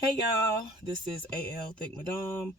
Hey y'all, this is AL Think Madame.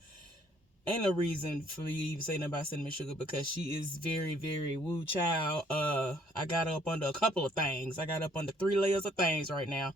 Ain't no reason for me to even say nothing about cinnamon sugar because she is very, very woo child. I got up under a couple of things. I got up under 3 layers of things right now.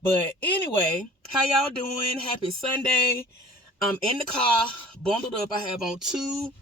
But anyway, how y'all doing? Happy Sunday. I'm in the car, bundled up. I have on 2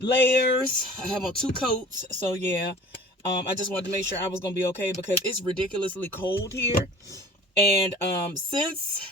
layers. I have on 2 coats. So yeah. I just wanted to make sure I was gonna be okay because it's ridiculously cold here. And since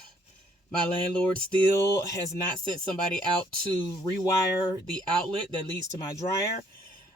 my landlord still has not sent somebody out to rewire the outlet that leads to my dryer,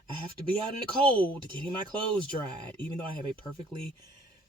I have to be out in the cold getting my clothes dried, even though I have a perfectly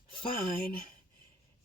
fine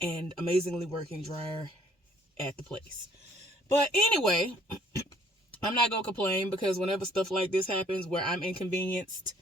and amazingly working dryer at the place. But anyway, I'm not going to complain because whenever stuff like this happens where I'm inconvenienced,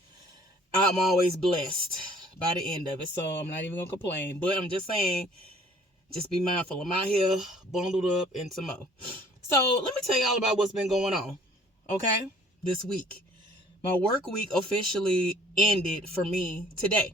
I'm always blessed by the end of it. So I'm not even going to complain. But I'm just saying, just be mindful. I'm out here bundled up and some more. So let me tell y'all about what's been going on, okay, this week. My work week officially ended for me today.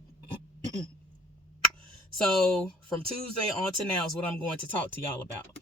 So from Tuesday on to now is what I'm going to talk to y'all about.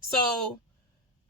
So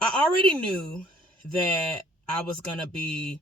I already knew that I was going to be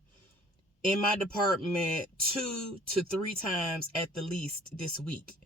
in my department 2 to 3 times at the least this week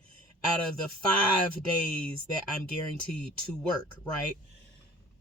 out of the 5 days that I'm guaranteed to work, right?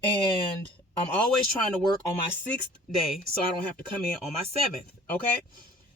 And I'm always trying to work on my 6th day so I don't have to come in on my 7th, okay?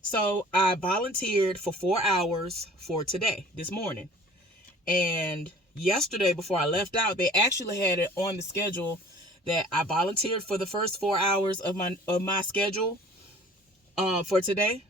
So I volunteered for 4 hours for today, this morning. And yesterday before I left out, they actually had it on the schedule that I volunteered for the first 4 hours of my schedule for today.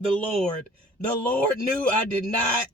The Lord knew I did not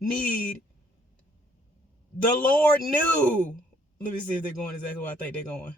need. The Lord knew. Let me see if they're going exactly where I think they're going.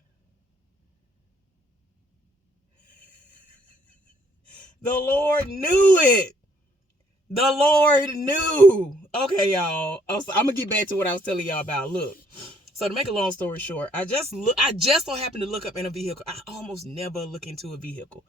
The Lord knew it. The Lord knew. Okay, y'all. I'm gonna get back to what I was telling y'all about. Look. So to make a long story short, I just so happened to look up in a vehicle. I almost never look into a vehicle.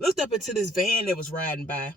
Looked up into this van that was riding by.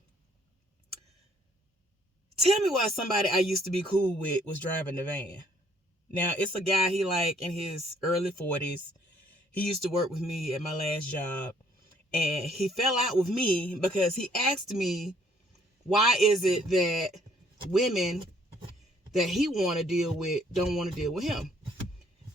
Tell me why somebody I used to be cool with was driving the van. Now, it's a guy, he like in his early 40s. He used to work with me at my last job. And he fell out with me because he asked me, why is it that women that he want to deal with don't want to deal with him?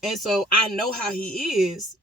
And so I know how he is.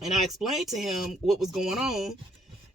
And I explained to him what was going on.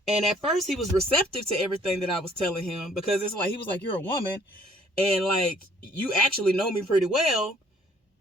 And at first he was receptive to everything that I was telling him because it's like, he was like, you're a woman. And like, you actually know me pretty well.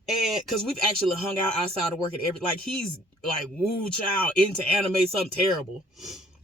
And because we've actually hung out outside of work at like, he's like, woo child, into anime, something terrible.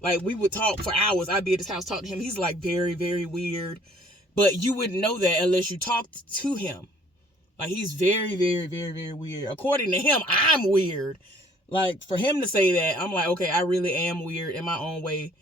Like, we would talk for hours. I'd be at his house talking to him. He's like very, very weird. But you wouldn't know that unless you talked to him. Like, he's very, very, very, very weird. According to him, I'm weird. Like, for him to say that, I'm like, okay, I really am weird in my own way.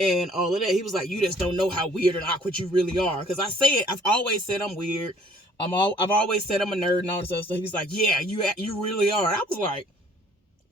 And all of that. He was like, you just don't know how weird and awkward you really are. Because I've always said I'm weird. I've always said I'm a nerd and all this stuff. So he was like, yeah, you really are. And I was like,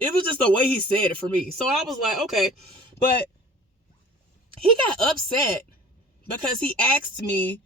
it was just the way he said it for me. So I was like, okay. But he got upset because he asked me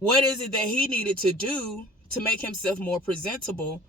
what is it that he needed to do to make himself more presentable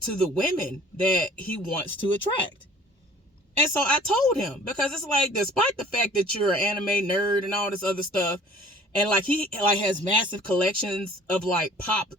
to the women that he wants to attract. And so I told him, because it's like, despite the fact that you're an anime nerd and all this other stuff, and like he like has massive collections of like pop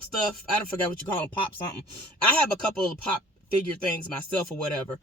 stuff. I don't forget what you call them, pop something. I have a couple of pop figure things myself or whatever,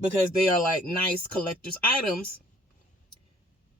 because they are like nice collector's items.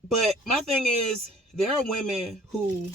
But my thing is, there are women who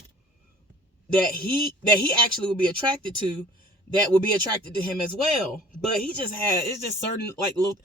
that he actually would be attracted to, that would be attracted to him as well. But he just had, it's just certain like little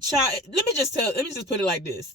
child. Let me just put it like this.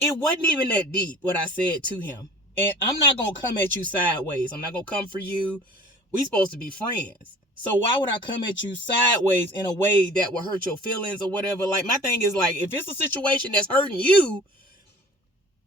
It wasn't even that deep what I said to him. And I'm not gonna come at you sideways. I'm not gonna come for you. We supposed to be friends. So why would I come at you sideways in a way that will hurt your feelings or whatever? Like, my thing is, like, if it's a situation that's hurting you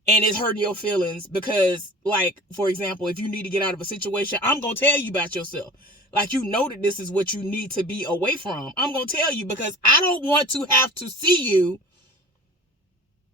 and it's hurting your feelings, because, like, for example, if you need to get out of a situation, I'm going to tell you about yourself. Like, you know that this is what you need to be away from. I'm going to tell you because I don't want to have to see you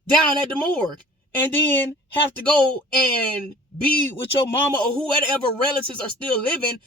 down at the morgue and then have to go and be with your mama or whoever relatives are still living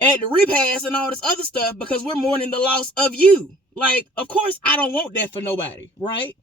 at the repast and all this other stuff because we're mourning the loss of you. Like, of course, I don't want that for nobody, right?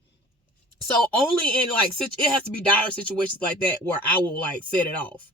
So only in like, it has to be dire situations like that where I will like set it off.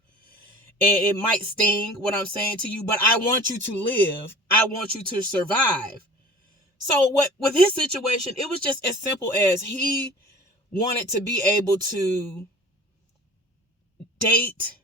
And it might sting what I'm saying to you, but I want you to live. I want you to survive. So what with his situation, it was just as simple as he wanted to be able to date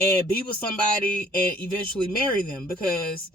and be with somebody and eventually marry them, because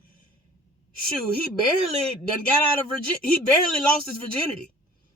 shoot, he barely done got out of he barely lost his virginity.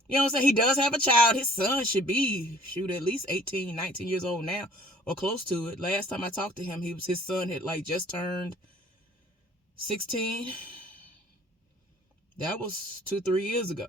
You know what I'm saying? He does have a child. His son should be, at least 18, 19 years old now, or close to it. Last time I talked to him, his son had like just turned 16. That was 2-3 years ago.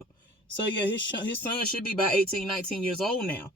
So yeah, his son should be about 18, 19 years old now.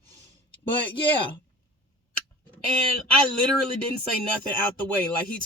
But yeah. And I literally didn't say nothing out the way. Like, he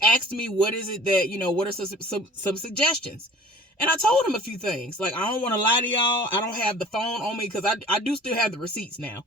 asked me, what is it that, what are some suggestions? And I told him a few things. Like, I don't want to lie to y'all. I don't have the phone on me because I do still have the receipts now.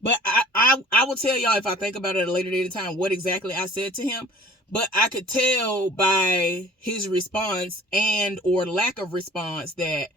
But I will tell y'all, if I think about it at a later date of time, what exactly I said to him. But I could tell by his response and or lack of response that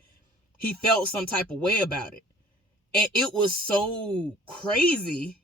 he felt some type of way about it. And it was so crazy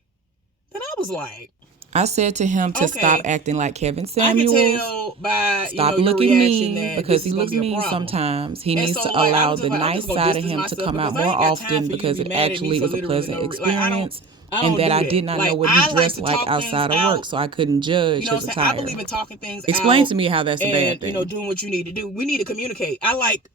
that I was like, I said to him to stop acting like Kevin Samuels. I can tell by stop looking mean, because he looks mean sometimes. He needs to allow the nice side of him to come out more often, because it actually was a pleasant experience. And that I did not know what he dressed like outside of work, so I couldn't judge his attire. I believe in talking things Explain to me how that's a bad thing. Doing what you need to do. We need to communicate. I like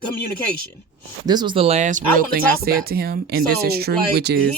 communication. This was the last real thing I said to him, and this is true, which is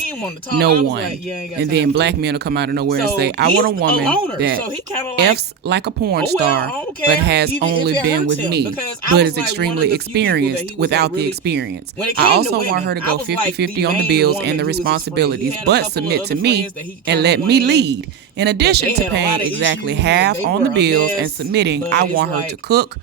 no one. And then black men will come out of nowhere and say, I want a woman that F's like a porn star, but has only been with me, but is extremely experienced without the experience. I also want her to go 50-50 on the bills and the responsibilities, but submit to me and let me lead. In addition to paying exactly half on the bills and submitting, I want her to cook,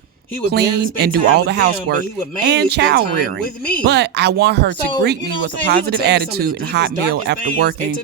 clean, and do all the housework and child rearing. But I want her to greet me with a positive attitude and hot meal after working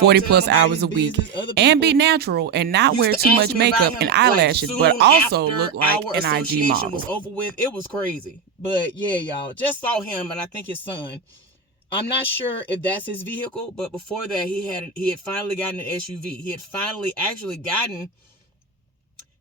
40 plus hours a week, and be natural and not wear too much makeup and eyelashes, but also look like an IG model. Was over with. It was crazy. But yeah, y'all, just saw him, and I think his son. I'm not sure if that's his vehicle, but before that, he had finally gotten an SUV. He had finally actually gotten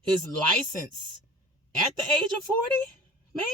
his license at the age of 40, maybe?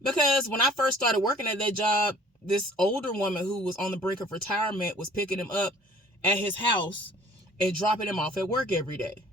Because when I first started working at that job, this older woman who was on the brink of retirement was picking him up at his house and dropping him off at work every day.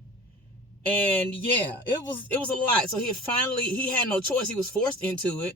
And yeah, it was a lot. So he had no choice. He was forced into it,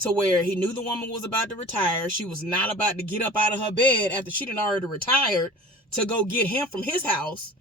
to where he knew the woman was about to retire. She was not about to get up out of her bed after she'd already retired to go get him from his house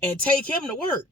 and take him to work.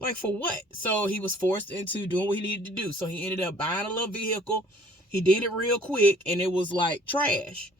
Like, for what? So he was forced into doing what he needed to do. So he ended up buying a little vehicle. He did it real quick, and it was like trash.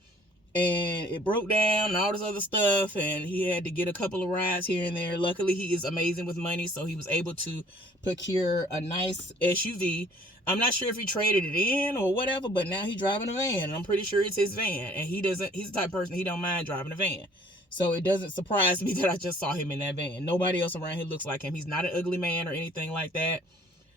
And it broke down and all this other stuff, and he had to get a couple of rides here and there. Luckily, he is amazing with money, so he was able to procure a nice SUV. I'm not sure if he traded it in or whatever, but now he's driving a van, and I'm pretty sure it's his van. And he's the type of person, he don't mind driving a van. So it doesn't surprise me that I just saw him in that van. Nobody else around here looks like him. He's not an ugly man or anything like that.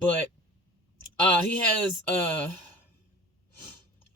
But he has a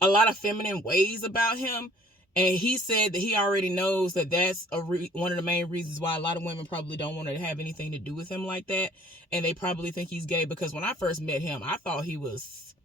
lot of feminine ways about him. And he said that he already knows that that's one of the main reasons why a lot of women probably don't want to have anything to do with him like that. And they probably think he's gay, because when I first met him, I thought he was...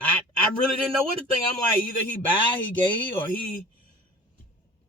I really didn't know what to think. I'm like, either he bi, he gay, or he...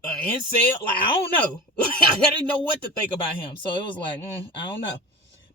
incel, like, I don't know. I didn't know what to think about him. So it was like, I don't know.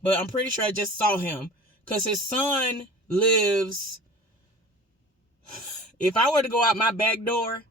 But I'm pretty sure I just saw him, because his son lives... If I were to go out my back door,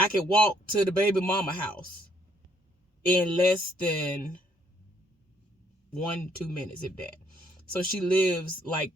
I could walk to the baby mama house in less than 1-2 minutes, if that. So she lives like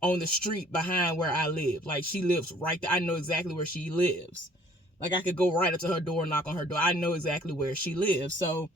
on the street behind where I live. Like, she lives right there. I know exactly where she lives. Like, I could go right up to her door and knock on her door. I know exactly where she lives. So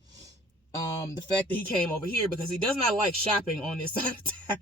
the fact that he came over here, because he does not like shopping on this side of town.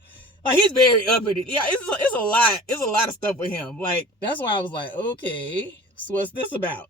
Like, he's very uppity. Yeah, it's a lot. It's a lot of stuff with him. Like, that's why I was like, okay, so what's this about?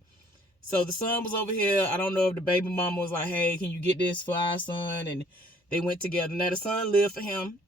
So the son was over here. I don't know if the baby mama was like, hey, can you get this for our son? And they went together. Now the son lived for him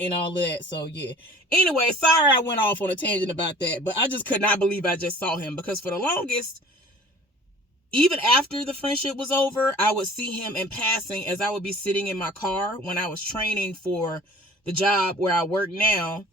and all that. So yeah. Anyway, sorry I went off on a tangent about that, but I just could not believe I just saw him, because for the longest, even after the friendship was over, I would see him in passing as I would be sitting in my car when I was training for the job where I work now.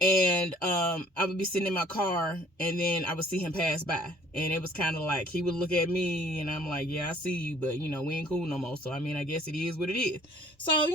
And I would be sitting in my car, and then I would see him pass by. And it was kind of like, he would look at me, and I'm like, yeah, I see you, but, we ain't cool no more. So, I mean, I guess it is what it is. So,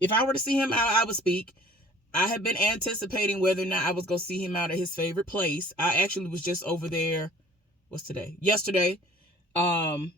if I were to see him out, I would speak. I had been anticipating whether or not I was going to see him out at his favorite place. I actually was just over there. What's today? Yesterday. The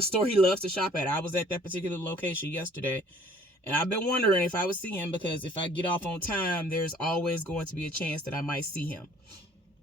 store he loves to shop at. I was at that particular location yesterday. And I've been wondering if I would see him, because if I get off on time, there's always going to be a chance that I might see him.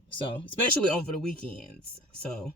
So, especially over the weekends. So,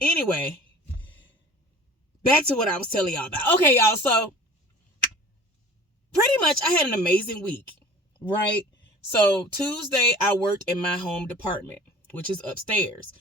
anyway, back to what I was telling y'all about. Okay, y'all, so pretty much I had an amazing week, right? So, Tuesday, I worked in my home department, which is upstairs.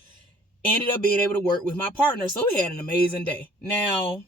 Ended up being able to work with my partner, so we had an amazing day. Now,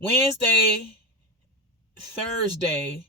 Wednesday, Thursday,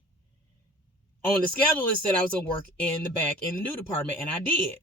on the schedule, it said I was going to work in the back in the new department, and I did.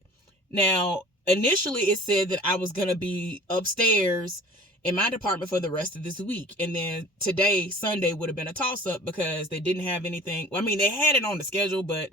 Now, initially it said that I was going to be upstairs in my department for the rest of this week, and then today, Sunday, would have been a toss-up because they didn't have anything. Well, I mean, they had it on the schedule, but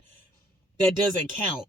that doesn't count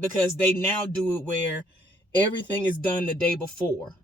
because they now do it where everything is done the day before,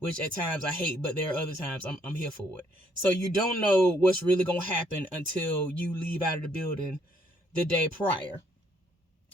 which at times I hate, but there are other times I'm here for it. So you don't know what's really going to happen until you leave out of the building the day prior.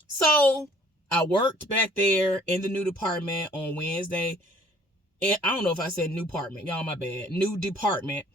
So I worked back there in the new department on Wednesday. And I don't know if I said new department. Y'all, my bad. New department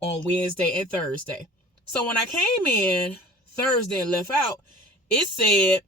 on Wednesday and Thursday. So when I came in Thursday and left out, it said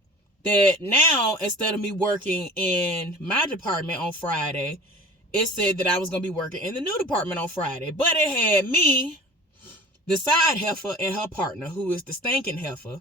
that now, instead of me working in my department on Friday, it said that I was going to be working in the new department on Friday. But it had me, the side heifer, and her partner, who is the stinking heifer,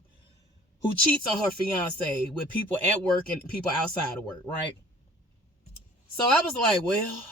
who cheats on her fiance with people at work and people outside of work, right? So I was like, well,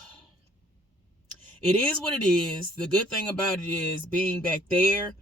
it is what it is. The good thing about it is being back there,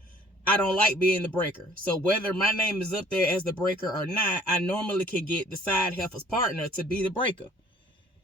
I don't like being the breaker. So whether my name is up there as the breaker or not, I normally can get the side heifer's partner to be the breaker.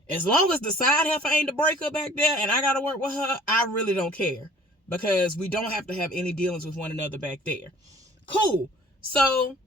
As long as the side heifer ain't the breaker back there and I got to work with her, I really don't care, because we don't have to have any dealings with one another back there. Cool. So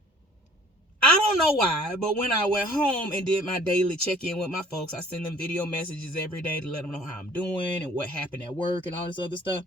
I don't know why, but when I went home and did my daily check-in with my folks, I send them video messages every day to let them know how I'm doing and what happened at work and all this other stuff.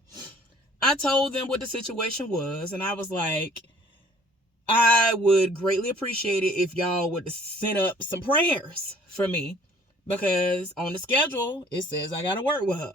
I told them what the situation was, and I was like, I would greatly appreciate it if y'all would send up some prayers for me, because on the schedule, it says I got to work with her.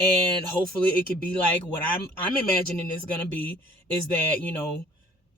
And hopefully it could be like what I'm imagining it's going to be, is that,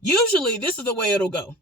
usually this is the way it'll go.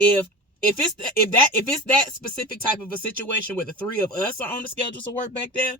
If it's that specific type of a situation where the three of us are on the schedule to work back there,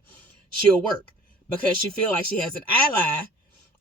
she'll work, because she feel like she has an ally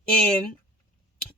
in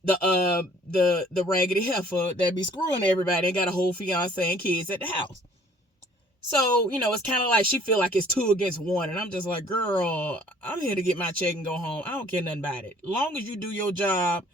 the raggedy heifer that be screwing everybody and got a whole fiance and kids at the house. So, it's kind of like she feel like it's 2 against 1. And I'm just like, girl, I'm here to get my check and go home. I don't care nothing about it. Long as you do your job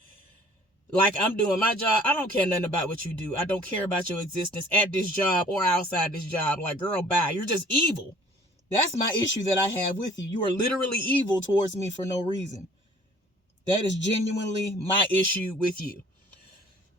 like I'm doing my job, I don't care nothing about what you do. I don't care about your existence at this job or outside this job. Like, girl, bye. You're just evil. That's my issue that I have with you. You are literally evil towards me for no reason. That is genuinely my issue with you.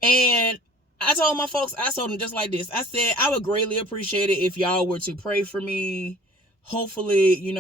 And I told my folks, I told them just like this. I said, I would greatly appreciate it if y'all were to pray for me. Hopefully,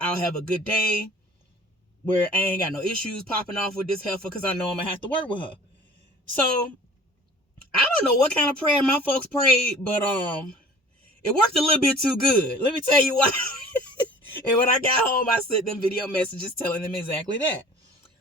I'll have a good day where I ain't got no issues popping off with this heifer, because I know I'm going to have to work with her. So, I don't know what kind of prayer my folks prayed, but it worked a little bit too good. Let me tell you why. And when I got home, I sent them video messages telling them exactly that.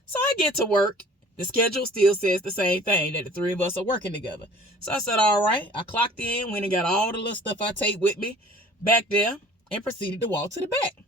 So I get to work. The schedule still says the same thing, that the three of us are working together. So I said, all right. I clocked in, went and got all the little stuff I take with me back there, and proceeded to walk to the back.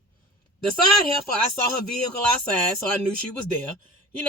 The side heifer, I saw her vehicle outside, so I knew she was there.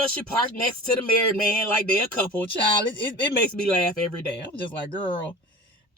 she parked next to the married man like they're a couple. Child, it makes me laugh every day. I'm just like, girl,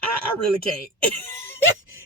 I really can't.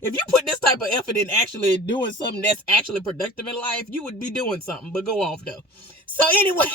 If you put this type of effort in actually doing something that's actually productive in life, you would be doing something. But go off, though. So anyway,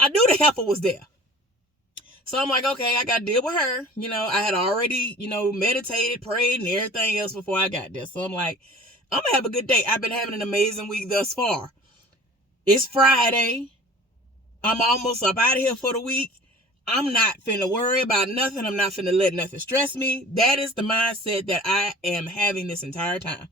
I knew the heifer was there. So I'm like, okay, I got to deal with her. I had already, meditated, prayed, and everything else before I got there. So I'm like, I'm going to have a good day. I've been having an amazing week thus far. It's Friday. I'm almost up out of here for the week. I'm not finna worry about nothing. I'm not finna let nothing stress me. That is the mindset that I am having this entire time.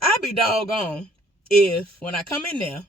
I'd be doggone if when I come in there,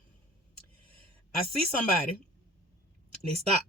I see somebody, they stop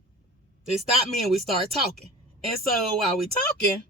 me and we start talking. And so while we talking,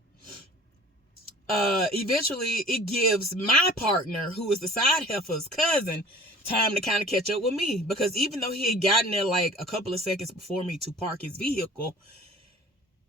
eventually it gives my partner, who is the side heifer's cousin, time to kind of catch up with me, because even though he had gotten there like a couple of seconds before me to park his vehicle,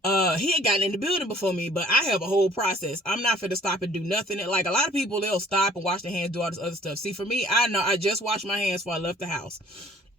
he had gotten in the building before me, but I have a whole process. I'm not finna stop and do nothing. Like a lot of people, they'll stop and wash their hands, do all this other stuff. See, for me, I know I just washed my hands before I left the house.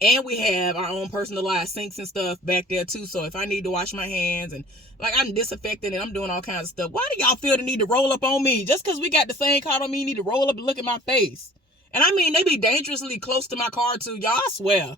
And we have our own personalized sinks and stuff back there too. So if I need to wash my hands and like I'm disinfecting and I'm doing all kinds of stuff, why do y'all feel the need to roll up on me? Just because we got the same car on me, you need to roll up and look at my face. And I mean, they be dangerously close to my car too. Y'all, I swear.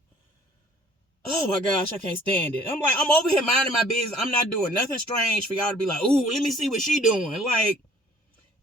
Oh my gosh, I can't stand it. I'm like, I'm over here minding my business. I'm not doing nothing strange for y'all to be like, ooh, let me see what she doing. Like,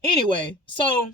anyway, so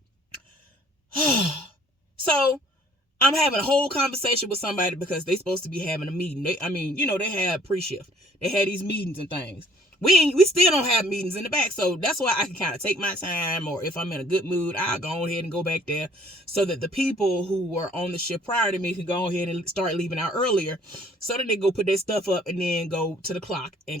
I'm having a whole conversation with somebody because they supposed to be having a meeting. They had pre-shift. They had these meetings and things. We still don't have meetings in the back, so that's why I can kind of take my time, or if I'm in a good mood, I'll go ahead and go back there so that the people who were on the shift prior to me can go ahead and start leaving out earlier so that they go put their stuff up and then go to the clock and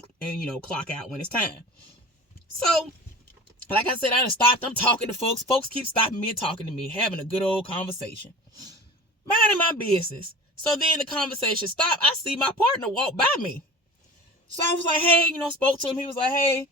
clock out when it's time. So, like I said, I done stopped. I'm talking to folks. Folks keep stopping me and talking to me, having a good old conversation. Minding my business. So then the conversation stopped. I see my partner walk by me. So I was like, hey, spoke to him. He was like, hey.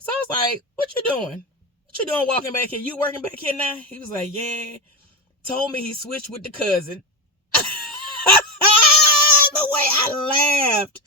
So I was like, what you doing? What you doing walking back here? You working back here now? He was like, yeah. Told me he switched with the cousin. The way I laughed.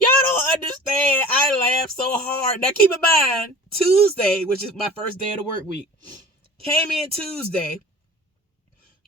Y'all don't understand. I laughed so hard. Now keep in mind, Tuesday, which is my first day of the work week, came in Tuesday.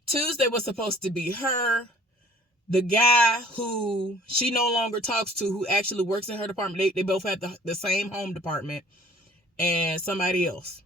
Tuesday was supposed to be her, the guy who she no longer talks to, who actually works in her department. They both have the same home department, and somebody else.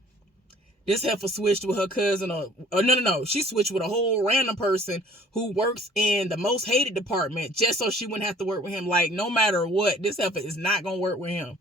This heifer switched with her cousin, or no. She switched with a whole random person who works in the most hated department just so she wouldn't have to work with him. Like, no matter what, this heifer is not going to work with him.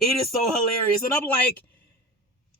It is so hilarious. And I'm like,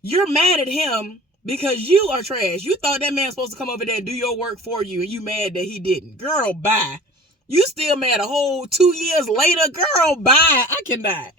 you're mad at him because you are trash. You thought that man's supposed to come over there and do your work for you, and you mad that he didn't. Girl, bye. You still mad a whole 2 years later? Girl, bye. I cannot.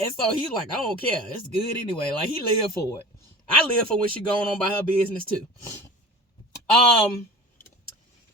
And so he's like, I don't care. It's good anyway. Like, he lived for it. I live for when she going on by her business too.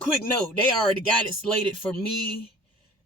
Quick note. They already got it slated for me,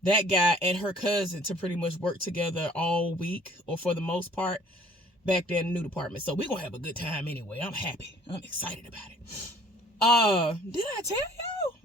that guy, and her cousin to pretty much work together all week, or for the most part, back there in the new department. So we're gonna have a good time anyway. I'm happy. I'm excited about it. Did I tell y'all?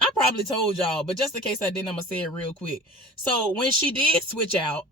I probably told y'all, but just in case I didn't, I'm gonna say it real quick. So when she did switch out,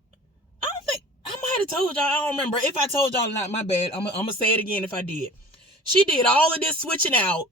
I might have told y'all. I don't remember. If I told y'all or not, my bad. I'm gonna say it again if I did. She did all of this switching out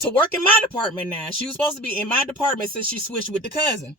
to work in my department now. She was supposed to be in my department since she switched with the cousin.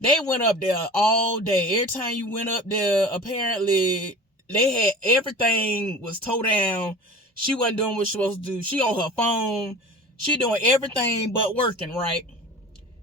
They went up there all day. Every time you went up there, apparently they had everything was towed down. She wasn't doing what she was supposed to do. She on her phone. She doing everything but working, right?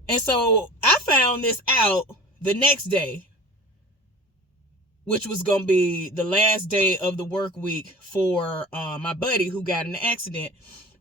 And so I found this out the next day, which was going to be the last day of the work week for my buddy who got in an accident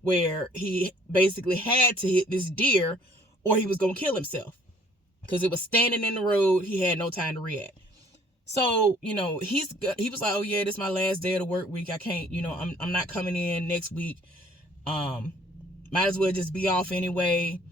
where he basically had to hit this deer or he was going to kill himself. Because it was standing in the road. He had no time to react. So, he was like, oh yeah, this is my last day of the work week. I can't, I'm not coming in next week. Might as well just be off anyway,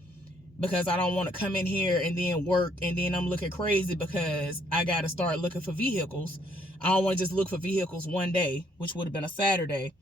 because I don't want to come in here and then work and then I'm looking crazy because I got to start looking for vehicles. I don't want to just look for vehicles one day, which would have been a Saturday,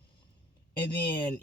and then,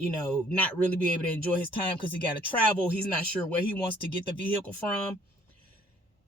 not really be able to enjoy his time because he got to travel. He's not sure where he wants to get the vehicle from.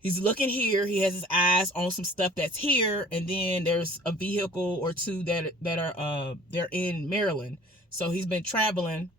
He's looking here. He has his eyes on some stuff that's here, and then there's a vehicle or two that are they're in Maryland. So he's been traveling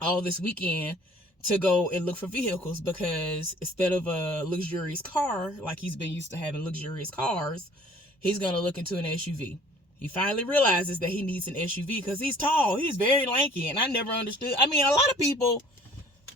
all this weekend to go and look for vehicles, because instead of a luxurious car, like he's been used to having luxurious cars, he's going to look into an SUV. He finally realizes that he needs an SUV because he's tall. He's very lanky, and I never understood. I mean, a lot of people,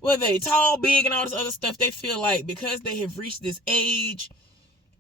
whether they tall, big, and all this other stuff, they feel like because they have reached this age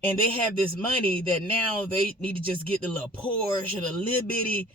and they have this money that now they need to just get the little Porsche or the little bitty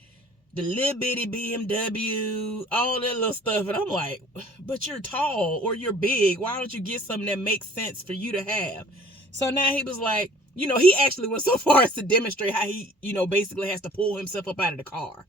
BMW, all that little stuff. And I'm like, but you're tall or you're big. Why don't you get something that makes sense for you to have? So now he was like, he actually went so far as to demonstrate how he, basically has to pull himself up out of the car.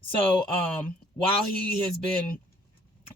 So while he has been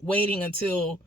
waiting until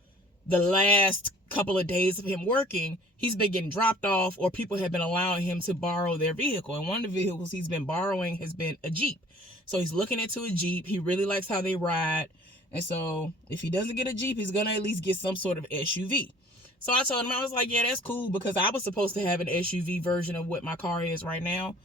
the last couple of days of him working, he's been getting dropped off, or people have been allowing him to borrow their vehicle. And one of the vehicles he's been borrowing has been a Jeep. So he's looking into a Jeep. He really likes how they ride. And so if he doesn't get a Jeep, he's going to at least get some sort of SUV. So I told him, I was like, yeah, that's cool, because I was supposed to have an SUV version of what my car is right now,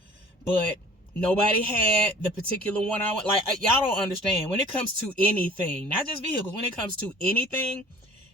but nobody had the particular one I want. Like, y'all don't understand. When it comes to anything, not just vehicles, when it comes to anything,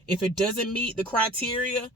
if it doesn't meet the criteria,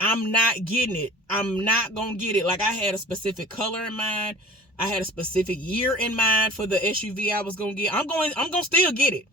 I'm not getting it. I'm not going to get it. Like, I had a specific color in mind. I had a specific year in mind for the SUV I was going to get. I'm going to still get it.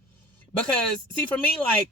Because, see, for me, like,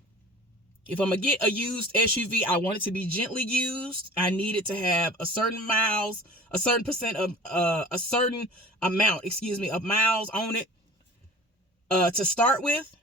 if I'm going to get a used SUV, I want it to be gently used. I need it to have a certain miles, a certain percent of, a certain amount, of miles on it to start with.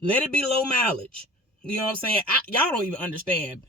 Let it be low mileage. You know what I'm saying? Y'all don't even understand.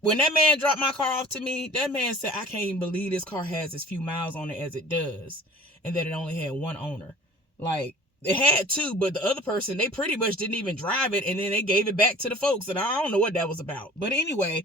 When that man dropped my car off to me, that man said, I can't even believe this car has as few miles on it as it does, and that it only had one owner. Like, it had two, but the other person, they pretty much didn't even drive it, and then they gave it back to the folks, and I don't know what that was about. But anyway,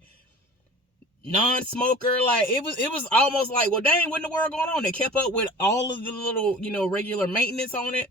non-smoker, like, it was almost like, well, dang, what in the world going on? They kept up with all of the little, regular maintenance on it.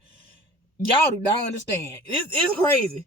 Y'all do not understand. It's crazy.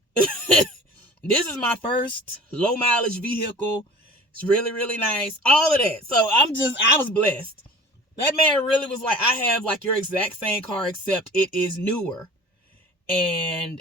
This is my first low mileage vehicle. It's really, really nice. All of that. So I was blessed. That man really was like, I have like your exact same car, except it is newer. And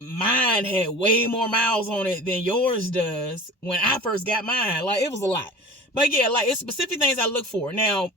mine had way more miles on it than yours does when I first got mine. Like, it was a lot. But yeah, like, it's specific things I look for. Now,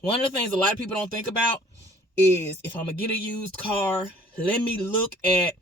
one of the things a lot of people don't think about is, if I'm going to get a used car, let me look at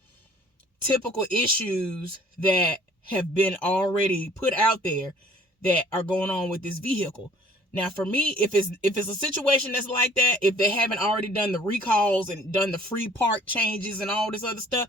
typical issues that have been already put out there that are going on with this vehicle. Now, for me, if it's a situation that's like that, if they haven't already done the recalls and done the free part changes and all this other stuff,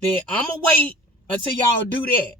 then I'm going to wait until y'all do that.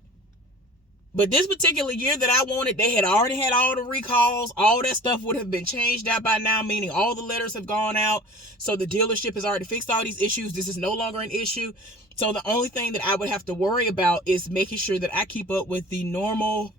But this particular year that I wanted, they had already had all the recalls. All that stuff would have been changed out by now, meaning all the letters have gone out. So the dealership has already fixed all these issues. This is no longer an issue. So the only thing that I would have to worry about is making sure that I keep up with the normal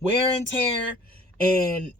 wear and tear and,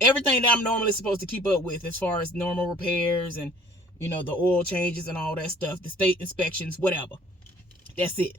everything that I'm normally supposed to keep up with as far as normal repairs and, the oil changes and all that stuff, the state inspections, whatever. That's it.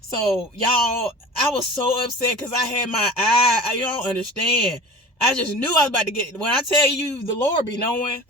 So, y'all, I was so upset because I had my eye. You don't understand. I just knew I was about to get it. When I tell you the Lord be knowing,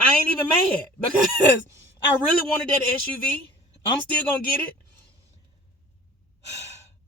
I ain't even mad because I really wanted that SUV. I'm still going to get it.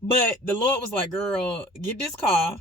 But the Lord was like, girl, get this car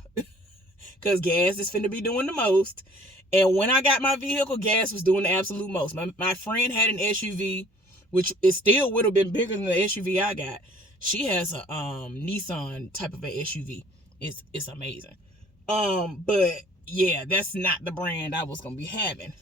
because gas is finna be doing the most. And when I got my vehicle, gas was doing the absolute most. My friend had an SUV, which it still would have been bigger than the SUV I got. She has a Nissan type of an SUV. It's amazing. But yeah, that's not the brand I was gonna be having.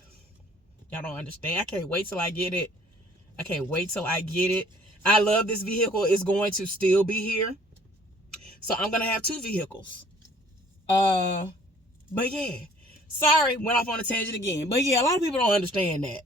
Y'all don't understand. I can't wait till I get it. I love this vehicle. It's going to still be here. So I'm gonna have two vehicles. But yeah. Sorry, went off on a tangent again. But yeah, a lot of people don't understand that.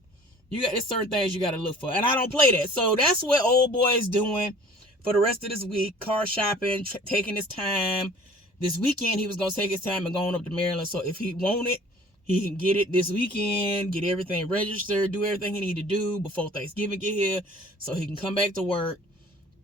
There's certain things you gotta look for. And I don't play that. So that's what old boy is doing for the rest of this week. Car shopping, taking his time. This weekend, he was going to take his time and going up to Maryland. So if he want it, he can get it this weekend, get everything registered, do everything he need to do before Thanksgiving get here so he can come back to work.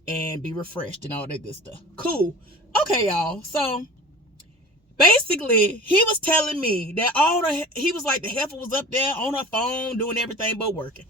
and be refreshed and all that good stuff. Cool. Okay, y'all. So basically, he was telling me that he was like, the heifer was up there on her phone doing everything but working.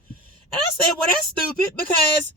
And I said, well, that's stupid, because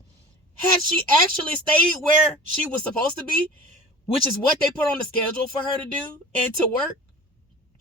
had she actually stayed where she was supposed to be, which is what they put on the schedule for her to do and to work,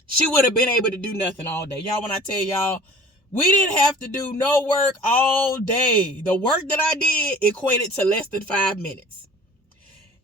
she would have been able to do nothing all day. Y'all, when I tell y'all, we didn't have to do no work all day. The work that I did equated to less than 5 minutes.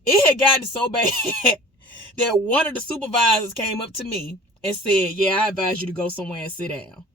It had gotten so bad that one of the supervisors came up to me and said, yeah, I advise you to go somewhere and sit down,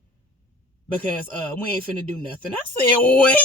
because we ain't finna do nothing. I said, what?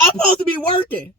I'm supposed to be working.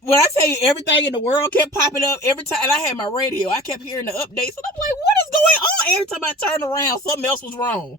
When I tell you, everything in the world kept popping up every time, and I had my radio, I kept hearing the updates, and I'm like, what is going on? Every time I turned around, something else was wrong.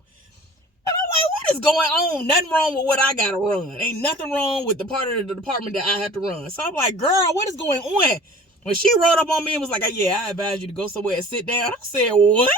And I'm like, what is going on? Nothing wrong with what I gotta run. Ain't nothing wrong with the part of the department that I have to run. So I'm like, girl, what is going on? When she rolled up on me and was like, yeah, I advise you to go somewhere and sit down, I said, what?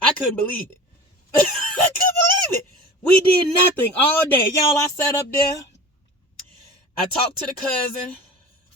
I couldn't believe it. I couldn't believe it. We did nothing all day. Y'all, I sat up there. I talked to the cousin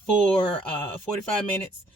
for 45 minutes.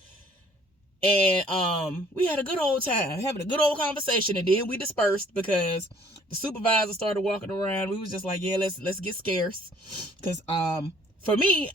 And we had a good old time, having a good old conversation. And then we dispersed because the supervisor started walking around. We was just like, yeah, let's get scarce. Because for me,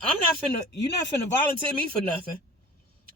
you're not finna volunteer me for nothing.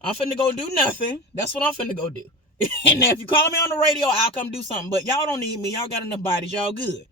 I'm finna go do nothing. That's what I'm finna go do. And now if you call me on the radio, I'll come do something. But y'all don't need me. Y'all got enough bodies. Y'all good.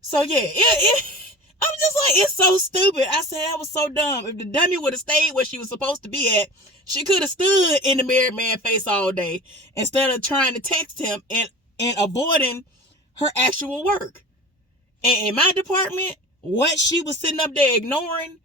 So yeah, I'm just like, it's so stupid. I said, that was so dumb. If the dummy would have stayed where she was supposed to be at, she could have stood in the married man face all day instead of trying to text him and avoiding her actual work. And in my department, what she was sitting up there ignoring,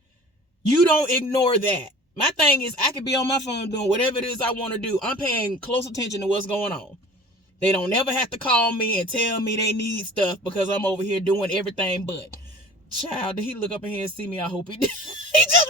you don't ignore that. My thing is, I could be on my phone doing whatever it is I want to do. I'm paying close attention to what's going on. They don't never have to call me and tell me they need stuff because I'm over here doing everything but. Child, did he look up in here and see me? I hope he did. He just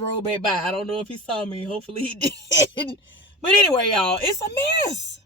rolled back by. I don't know if he saw me. Hopefully he did. But anyway, y'all, it's a mess.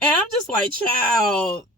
And I'm just like, child,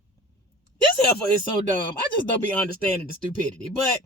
this heifer is so dumb. I just don't be understanding the stupidity. But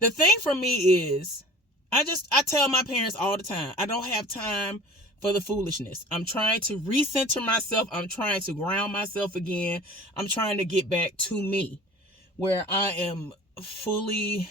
the thing for me is, I tell my parents all the time, I don't have time for the foolishness. I'm trying to recenter myself. I'm trying to ground myself again. I'm trying to get back to me, where I am fully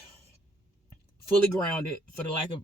grounded, for the lack of,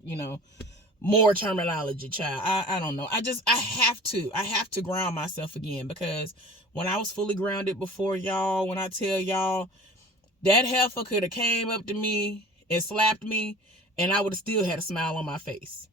more terminology, child. I don't know. I have to ground myself again, because when I was fully grounded before, y'all, when I tell y'all, that heifer could have came up to me and slapped me and I would have still had a smile on my face.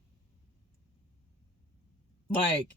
Like,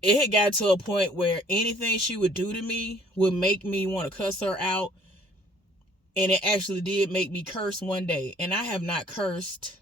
it had got to a point where anything she would do to me would make me want to cuss her out. And it actually did make me curse one day. And I have not cursed,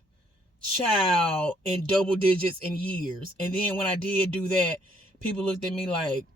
child, in double digits in years. And then when I did do that, people looked at me like,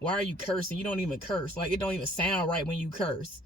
why are you cursing? You don't even curse. Like, it don't even sound right when you curse.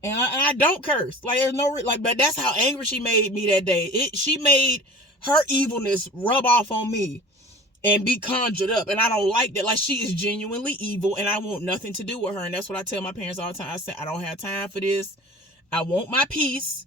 And I don't curse. Like, there's no, but that's how angry she made me that day. She made her evilness rub off on me and be conjured up. And I don't like that. Like, she is genuinely evil and I want nothing to do with her. And that's what I tell my parents all the time. I say, I don't have time for this. I want my peace.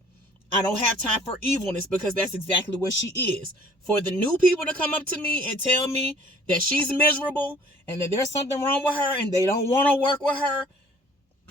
I don't have time for evilness, because that's exactly what she is. For the new people to come up to me and tell me that she's miserable and that there's something wrong with her and they don't want to work with her,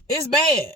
it's bad.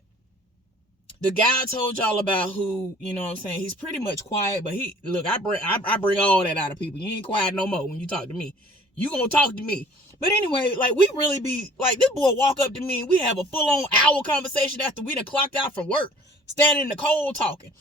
The guy I told y'all about, who, you know what I'm saying, he's pretty much quiet, but I bring all that out of people. You ain't quiet no more when you talk to me. You gonna talk to me. But anyway, like, we really be, like, this boy walk up to me and we have a full-on hour conversation after we done clocked out from work, standing in the cold talking.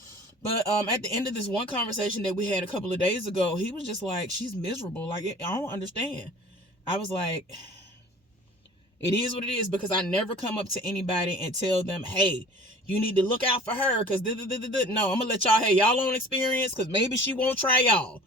But at the end of this one conversation that we had a couple of days ago, he was just like, she's miserable. Like, I don't understand. I was like, it is what it is, because I never come up to anybody and tell them, hey, you need to look out for her, because no, I'm gonna let y'all have y'all own experience, because maybe she won't try y'all.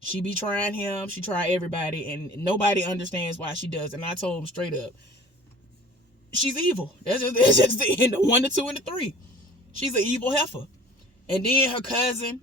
She be trying him, she try everybody, and nobody understands why she does. And I told him straight up, she's evil. That's just the end of 1, the 2, and the 3. She's an evil heifer. And then her cousin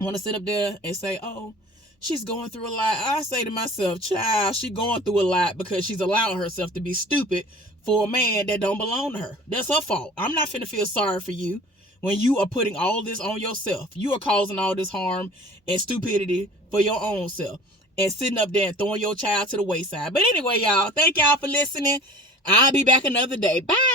want to sit up there and say, oh, she's going through a lot. I say to myself, child, she going through a lot because she's allowing herself to be stupid for a man that don't belong to her. That's her fault. I'm not finna feel sorry for you when you are putting all this on yourself. You are causing all this harm and stupidity for your own self and sitting up there and throwing your child to the wayside. But anyway, y'all, thank y'all for listening. I'll be back another day. Bye.